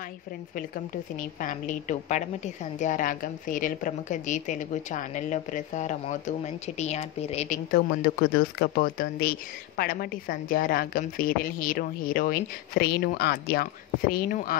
Hi friends, welcome to cine family 2. Padamati Sandhyaragam serial ప్రముఖ Zee Telugu ఛానల్లో ప్రసారమవుతూ మంచి టీఆర్పీ రేటింగ్తో ముందుకు దూసుకుపోతుంది. Padamati Sandhyaragam serial heroine Srinu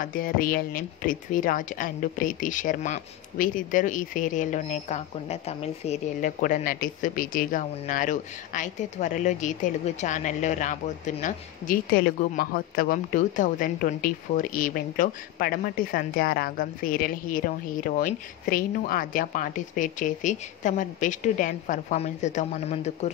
Aadya real name Prithviraj and Preeti Sharma. వీరిద్దరూ ఈ సీరియల్లోనే కాకుండా తమిళ సీరియల్లో కూడా నటిస్తూ బిజీగా ఉన్నారు. అయితే త్వరలో జీ తెలుగు ఛానల్లో రాబోతున్న జీ తెలుగు మహోత్సవం 2024 ఈవెంట్లో పడమటి సంధ్యారాగం సీరియల్ హీరోయిన్ శ్రీను ఆద్య పార్టిసిపేట్ చేసి తమ బెస్ట్ డ్యాన్స్ పర్ఫార్మెన్స్తో మన ముందుకు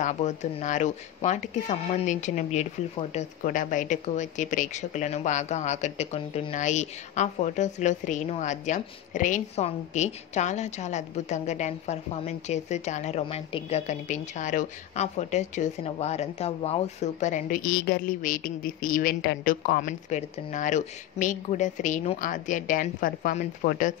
రాబోతున్నారు. వాటికి సంబంధించిన బ్యూటిఫుల్ ఫొటోస్ కూడా బయటకు వచ్చి ప్రేక్షకులను బాగా ఆకట్టుకుంటున్నాయి. ఆ ఫొటోస్లో శ్రీను ఆద్య రెయిన్ సాంగ్కి చాలా అద్భుతంగా డ్యాన్స్ పర్ఫార్మెన్స్ చేస్తూ చాలా రొమాంటిక్గా కనిపించారు. ఆ ఫొటోస్ చూసిన వారంతా wow, super and eagerly waiting this event అంటూ కామెంట్స్ పెడుతున్నారు. మీకు కూడా శ్రీను ఆద్య డ్యాన్స్ పర్ఫార్మెన్స్ ఫొటోస్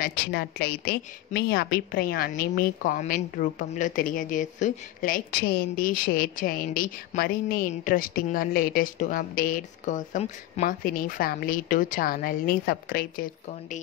నచ్చినట్లయితే మీ అభిప్రాయాన్ని మీ కామెంట్ రూపంలో తెలియజేస్తూ లైక్ చేయండి, షేర్ చేయండి. మరిన్ని ఇంట్రెస్టింగ్ అండ్ లేటెస్ట్ అప్డేట్స్ కోసం మా సినీ ఫ్యామిలీ 2 ఛానల్ని సబ్స్క్రైబ్ చేసుకోండి.